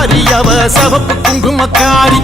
சவாடக்காரி அவ சவப்பு குங்குமக்காரி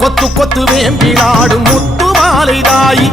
கொத்து கொத்து வேம்பிலாடும் முத்து மாலை தாயி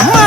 அம்மா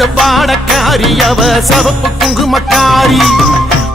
சவாடக்காரி அவ சவப்பு குங்குமக்காரி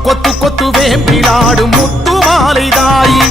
கொத்து கொத்து வேம்பிலாடும் முத்து மாலை தாயி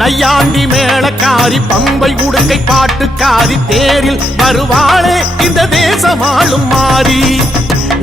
நையாண்டி மேளக்காரி பம்பை உடுக்கை பாட்டுக்காரி தேரில் வருவாளே இந்த தேசமாளும் மாறி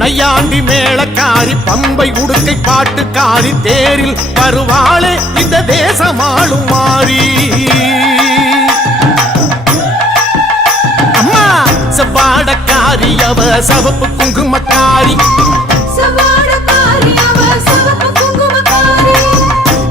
நையாண்டி மேளக்காரி பம்பை உடுக்கை பாட்டுக்காரி தேரில் வருவாளே இந்த தேசமாளும் மாறி அம்மா சவாடக்காரி அவ சவப்பு குங்குமக்காரி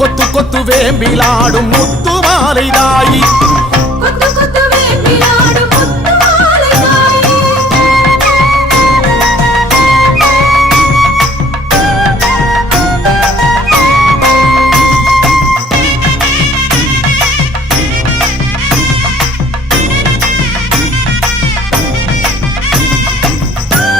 கொத்து கொத்து வேம்பிலாடும் முத்து மாலை தாயி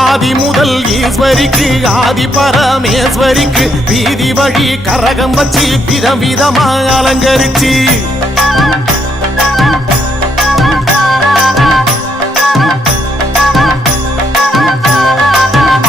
ஆதி முதல் ஈஸ்வரிக்கு ஆதி பரமேஸ்வரிக்கு வீதி வழி கரகம் வச்சு விதம் விதமா அலங்கரிச்சு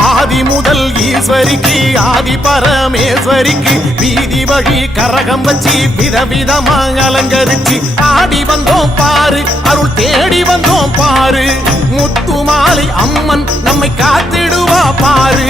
ஆதி முதல் ஈஸ்வரிக்கு ஆதி பரமேஸ்வரிக்கு வீதி வழி கரகம் வச்சு விதவிதமா அலங்கரிச்சு ஆடி வந்தோம் பாரு அருள் தேடி வந்தோம் பாரு முத்து மாலை அம்மன் நம்மை காத்திடுவா பாரு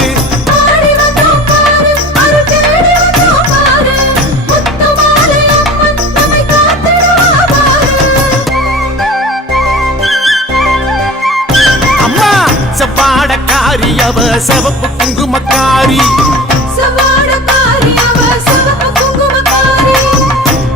அம்மா சவாடக்காரி அவ சவப்பு குங்குமக்காரி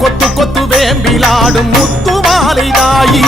கொத்து கொத்து வேம்பிலாடும் முத்து மாலை தாயி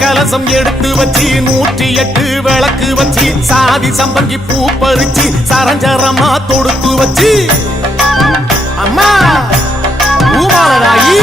கலசம் எடுத்து வச்சு 108 விளக்கு வச்சு சாதி சம்பங்கி பூ பறிச்சு சரஞ்சரமா தொடுத்து வச்சு அம்மா பூமாலராயி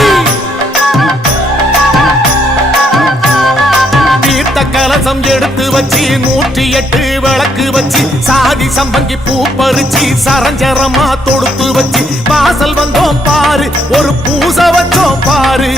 தீர்த்த கலசம் எடுத்து வச்சு 108 விளக்கு வச்சு சாதி சம்பங்கி பூ பறிச்சு சரஞ்சரமா தொடுத்து வச்சு வாசல் வந்தோம் பாரு ஒரு பூசை வச்சோம் பாரு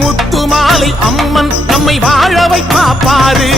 முத்து மாலை அம்மன் நம்மை வாழ வைப்பா பாரு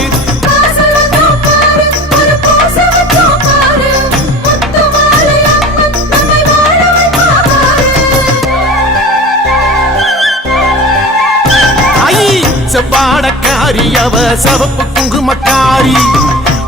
செவ்வாடக்காரி அவ சவப்பு குங்குமக்காரி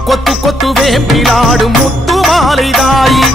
கொத்து கொத்து வேம்பிலாடும் முத்து மாலை தாயி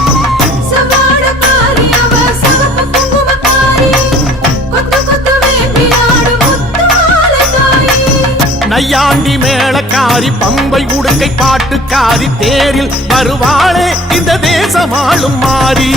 நையாண்டி மேளக்காரி பம்பை உடுக்கை பாட்டுக்காரி தேரில் வருவாளே இந்த தேசமாளும் மாறி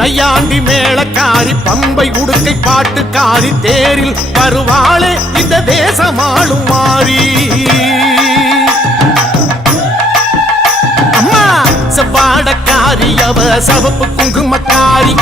நையாண்டி மேளக்காரி பம்பை உடுக்கை பாட்டுக்காரி தேரில் வருவாளே இந்த தேசமாளும் மாறி அம்மா சவாடக்காரி அவ சவப்பு குங்குமக்காரி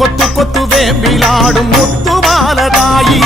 கொத்து கொத்து வேம்பிலாடும் முத்து மாலை தாயி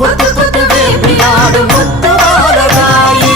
கொத்து கொத்து வேம்பிலாடும் முத்து மாலை தாயி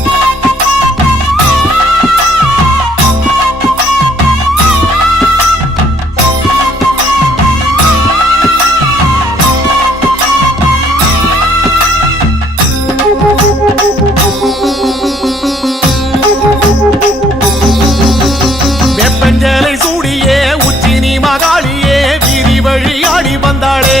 வந்தாளே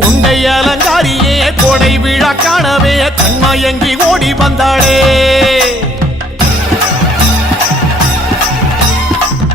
கொண்டை அலங்காரியே கோடை விழா காணவே கண்மயங்கி ஓடி வந்தாளே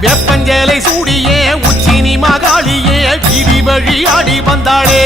வெப்பஞ்சேலை சூடியே உச்சினி மகாளியே வீதி வழி ஆடி வந்தாளே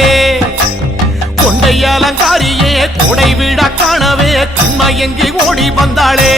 கொண்டை அலங்காரியே கோடை விழா காணவே கண்மயங்கி ஓடி வந்தாளே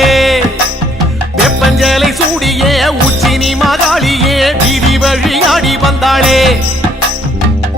வெப்பஞ்சேலை சூடியே உச்சினி மகாளியே வீதி வழி ஆடி வந்தாளே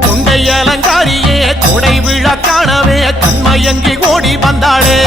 கொண்டை அலங்காரியே கோடை விழா காணவே கண்மயங்கி ஓடி வந்தாளே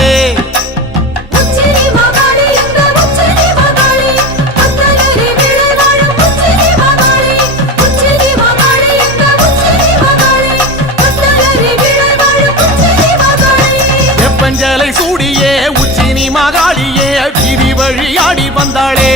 வெப்பஞ்சேலை சூடியே உச்சினி மகாளியே வீதி வழி ஆடி வந்தாளே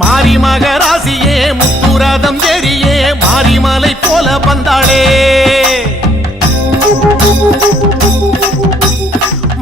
மாரி மகராசியே முத்துரதம் ஏறியே மாரிமலை போல வந்தாளே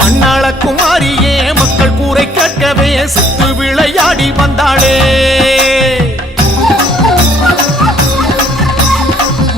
மண்ணாள குமாரியே மக்கள் கூரை கேட்கவே சித்து விளையாடி வந்தாளே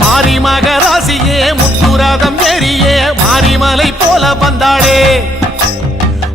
மாரி மகராசியே முத்துரதம் ஏறியே மாரிமலை போல வந்தாளே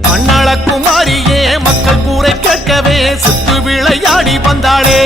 மண்ணாள குமாரியே மக்கள் கூரை கேட்கவே சித்து விளையாடி வந்தாளே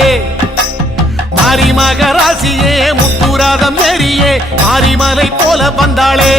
மாரி மகராசியே முத்துரதம் ஏறியே மாரிமலை போல வந்தாளே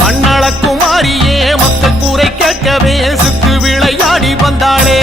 மண்ணாள குமாரியே மக்கள் கூரை கேட்கவே சித்து விளையாடி வந்தாளே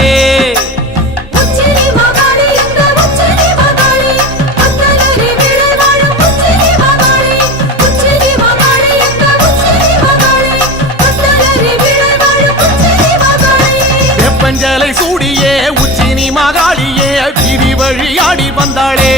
வெப்பஞ்சேலை சூடியே உச்சினி மகாளியே வீதி வழி ஆடி வந்தாளே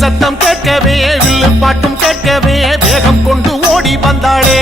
சத்தம் கேட்கவே வில்லு பாட்டும் கேட்கவே வேகம் கொண்டு ஓடி வந்தாளே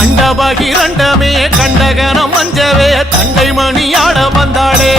அண்டபகிரண்டமே கண்டகனம் மஞ்சவே தண்டை மணியாட வந்தாளே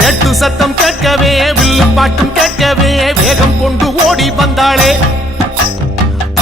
வேட்டு சத்தம் கேட்கவே வில்லு பாட்டும் கேட்கவே வேகம் கொண்டு ஓடி வந்தாளே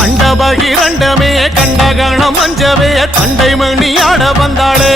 அண்டபகிரண்டமே கண்டகணம் மஞ்சவே தண்டை மணியாட வந்தாளே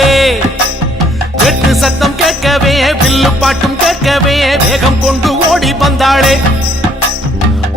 வெட்டு சத்தம் கேட்கவே வில்லு பாட்டும் கேட்கவே வேகம் கொண்டு ஓடி வந்தாளே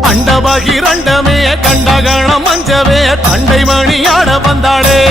அண்டபகிரண்டமே கண்டகணம் மஞ்சவே தண்டை மணியாட வந்தாளே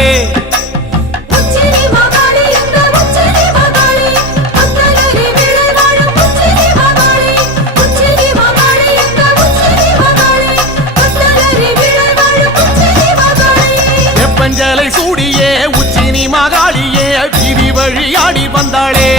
வெப்பஞ்சேலை சூடியே உச்சினி மகாளியே வீதி வழி ஆடி வந்தாளே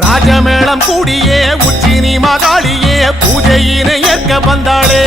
ராஜமேளம் கூடியே உச்சினி மகாளியே பூஜையினை ஏற்க வந்தாளே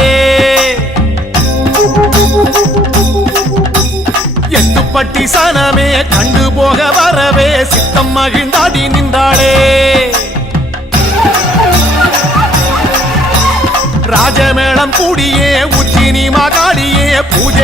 எட்டுப்பட்டி சனமே கண்டு போக வரவே சித்தம் மகிழ்ந்தாடி நின்றாளே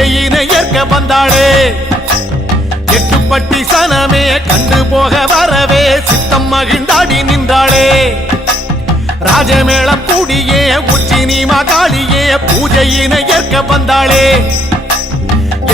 பூஜையினை ஏற்க வந்தாளே எட்டுப்பட்டி சனமே கண்டு போக வரவே சித்தம் மகிழ்ந்தாடி நின்றாளே ராஜமேளம் கூடியே உச்சினி மகாளியே பூஜையினை ஏற்க வந்தாளே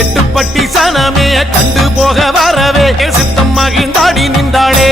எட்டுப்பட்டி சனமே கண்டு போக வரவே சித்தம் மகிழ்ந்தாடி நின்றாளே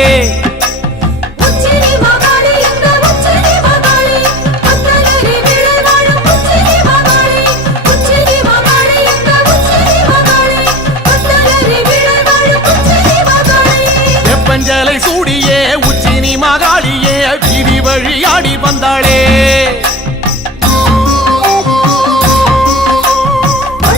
வெப்பஞ்சலை சூடியே உச்சினி மகாளியே வீதி வழியாடி வந்தாளே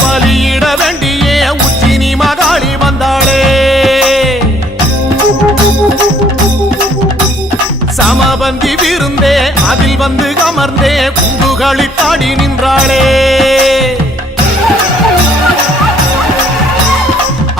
பலியிட வேண்டியே உச்சினி மகாளி வந்தாளே சமபந்தி விருந்தே அதில் வந்து அமர்ந்தே குண்டுகளித்தாடி நின்றாளே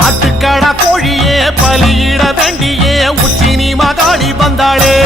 ஆட்டுக்கடா கோழியே பலியிட வேண்டியே உச்சினி மகாளி வந்தாளே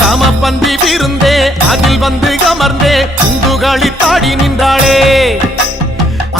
சமபந்தி விருந்தே அதில் வந்து அமர்ந்தே குண்டுகளித்தாடி நின்றாளே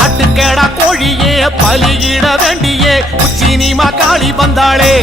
ஆட்டுக்கடா கோழியே பலியிட வேண்டியே உச்சினி மகாளி வந்தாளே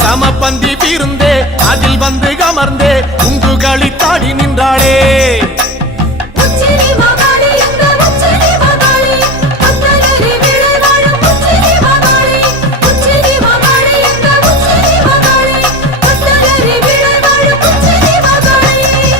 சமபந்தி விருந்தே அதில் வந்து அமர்ந்தே குண்டுகளித்தாடி நின்றாளே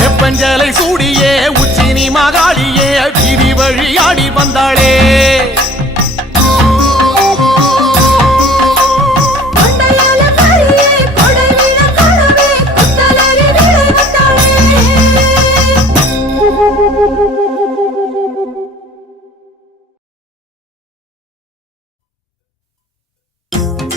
வெப்பஞ்சலை சூடியே உச்சினி மகாளியே வீதி வழியாடி வந்தாளே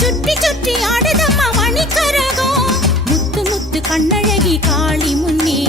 சுற்றி சுற்றி ஆடுதம்மா மணிக்கரகம் முத்து முத்து கண்ணழகி காளி முன்னே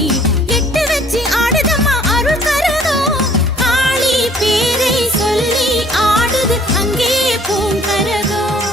எட்டு வச்சு ஆடுதம்மா அருள் கரகம் காளி பேரை சொல்லி ஆடுது அங்கே பூங்கரகம்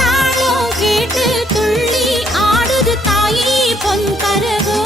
தாளம் கேட்டு துள்ளி ஆடுது தாயே பொன்கரகம்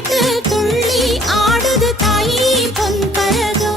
கேட்டு துள்ளி ஆடுது தாயி பொன்பரதோ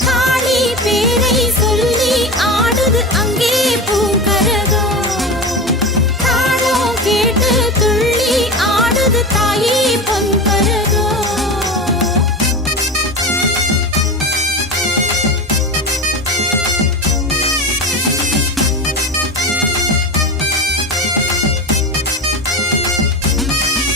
காளி பேரை சொல்லி ஆடுது அங்கே பூங்கரதோ தாளம் கேட்டு துள்ளி ஆடுது தாயி பொன்பரதோ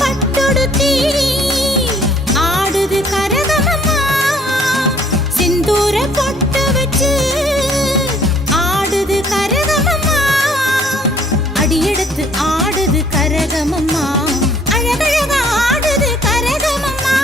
பட்டுடுத்தி ஆடுது கரகமம்மா சிந்தூர பொட்டு வச்சு ஆடுது கரகமம்மா அடியெடுத்து ஆடுது கரகமம்மா அழகழகா ஆடுது கரகமம்மா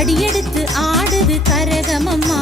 அடியெடுத்து ஆடுது கரகமம்மா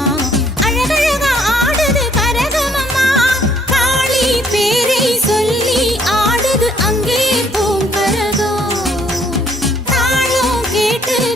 அழகழகா ஆடுது கரகமம்மா காளி பேரை சொல்லி ஆடுது அங்கே பூங்கரதோ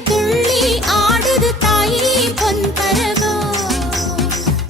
துள்ளி ஆடுது தாயி பொன்பரதோ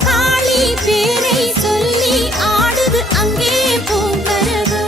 காளி பேரை சொல்லி ஆடுது அங்கே பூங்கரதோ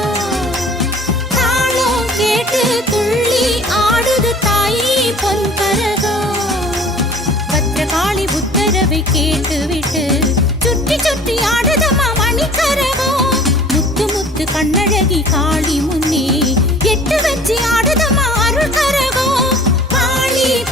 தாளம் கேட்டு துள்ளி ஆடுது தாயி பொன்பரதோ பத்ரகாளி உத்தரவை கேட்டுவிட்டு சுற்றி சுற்றி ஆடுதம்மா மணிக்கரகோ முத்து முத்து கண்ணழகி காளி முன்னே எட்டு வச்சு ஆடுதம்மா அருள் கரகோ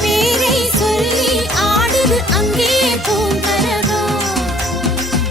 பேரை சொல்லி ஆடுது அங்கே பூங்கரகோ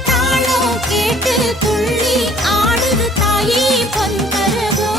தாளம் கேட்டு துள்ளி ஆடுது தாயி பொன்பரதோ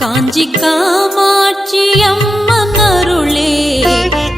காஞ்சி காமாட்சி அம்மன் அருளே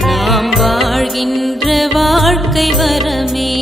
நாம் வாழ்கின்ற வாழ்க்கை வரமே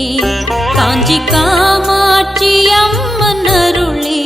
காஞ்சி காமாட்சி அம்மன் அருளே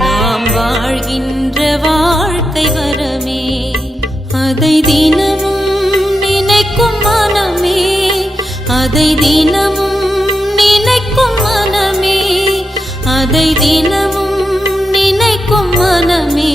நாம் வாழ்கின்ற வாழ்க்கை வரமே அதை தினமும் நினைக்கும் மனமே அதை தினமும் நினைக்கும் மனமே அதை தினமும் நினைக்கும் மனமே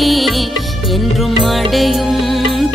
என்றும் அடையும்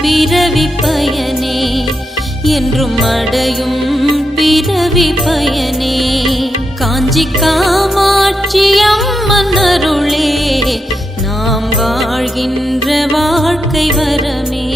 பிறவி பயனே என்றும் அடையும் பிறவி பயனே காஞ்சி காமாட்சி அம்மன் அருளே நாம் வாழ்கின்ற வாழ்க்கை வரமே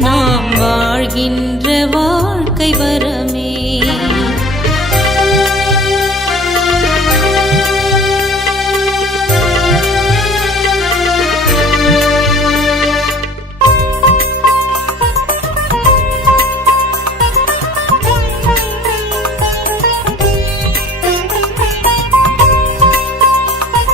நாம் வாழ்கின்ற வாழ்க்கை வரமே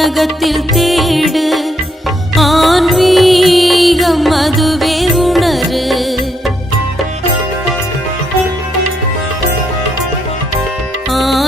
அகத்தில் தேடு ஆன்மீகம் அதுவே உணரு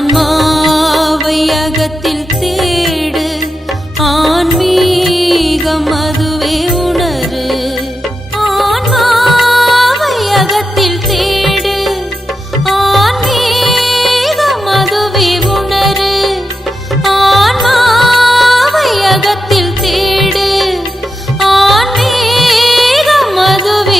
ஆன்மாவை அகத்தில் தேடு ஆன்மீகம் அதுவே உணரு ஆன்மாவை அகத்தில் தேடு ஆன்மீகம் அதுவே உணரு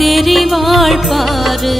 தெரிவாள் பாரு,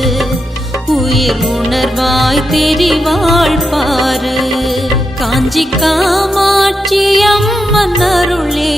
உயிர் உணர்வாய் தெரிவாள் பாரு. காஞ்சி காமாட்சி அம்மன் அருளே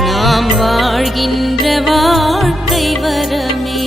நாம் வாழ்கின்ற வாழ்க்கை வரமே.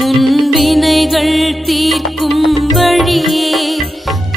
முன்வினைகள் தீர்க்கும் வழியே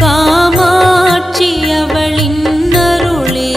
காமாட்சி அவளின் அருளே.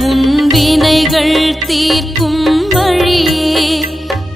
முன்வினைகள் தீர்க்கும் வழியே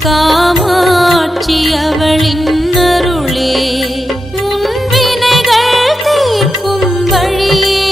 காமாட்சி அவளின் அருளே. முன்வினைகள் தீர்க்கும் வழியே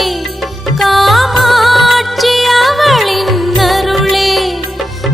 காமாட்சி அவளின் அருளே.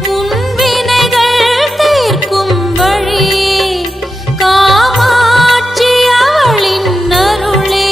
முன்வினைகள் தீர்க்கும் வழியே காமாட்சி அவளின் அருளே.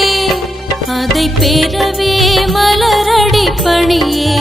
அதை பெறவே மலரடி பணியே,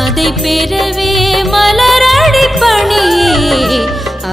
அதை பெறவே மலரடி பணியே.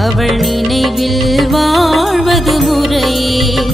அவள் நினைவில் வாழ்வது முறையே,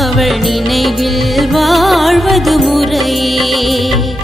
அவள் நினைவில் வாழ்வது முறையே.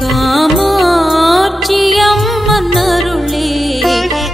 காமாட்சி அம்மன் அருளே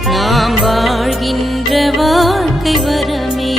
நாம் வாழ்கின்ற வாழ்க்கை வரமே.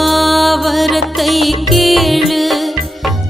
பிரவாவரத்தை கேளு,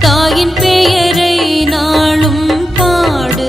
தாயின் பெயரை நாளும் பாடு.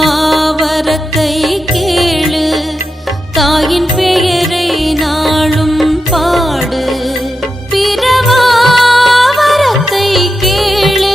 பிரவாவரத்தை கேளு, தாயின் பெயரை நாளும் பாடு. பிரவாவரத்தை கேளு,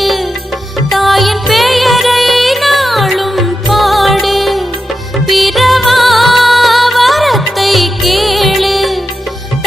தாயின் பெயரை நாளும் பாடு. பிரவாவரத்தை கேளு,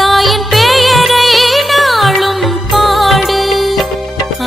தாயின் பெயரை நாளும் பாடு.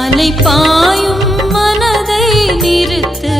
அலைபாயும் மனதை நிறுத்து,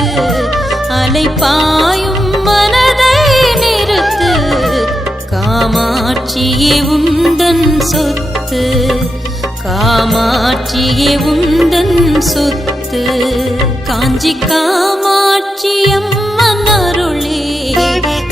அலைபாயும் மனதை நிறுத்து. காமாட்சியே உந்தன் சொத்து, காமாட்சியே உந்தன் சொத்து. காஞ்சி காமாட்சி அம்மன் அருளே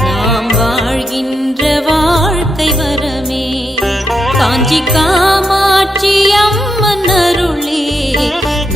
நாம் வாழ்கின்ற வாழ்க்கை வரமே. காஞ்சி காமாட்சி அம்மன் அருளே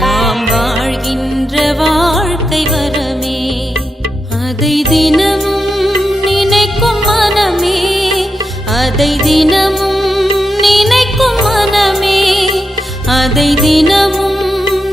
நாம் வாழ்கின்ற வாழ்க்கை வரமே. அதை தினமும் நினைக்கும் மனமே, அதை தினமும் நினைக்கும் மனமே, அதை தினமும்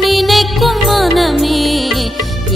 நினைக்கும் மனமே.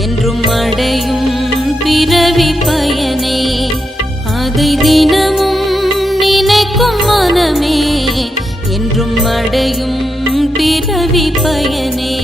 என்றும் அடையும் பிறவி பயனே, அதை தினமும் நினைக்கும் மனமே. என்றும் அடையும் பிறவி பயனே.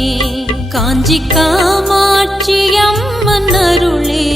காஞ்சி காமாட்சி அம்மன் அருளே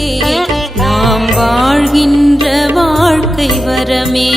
நாம் வாழ்கின்ற வாழ்க்கை வரமே.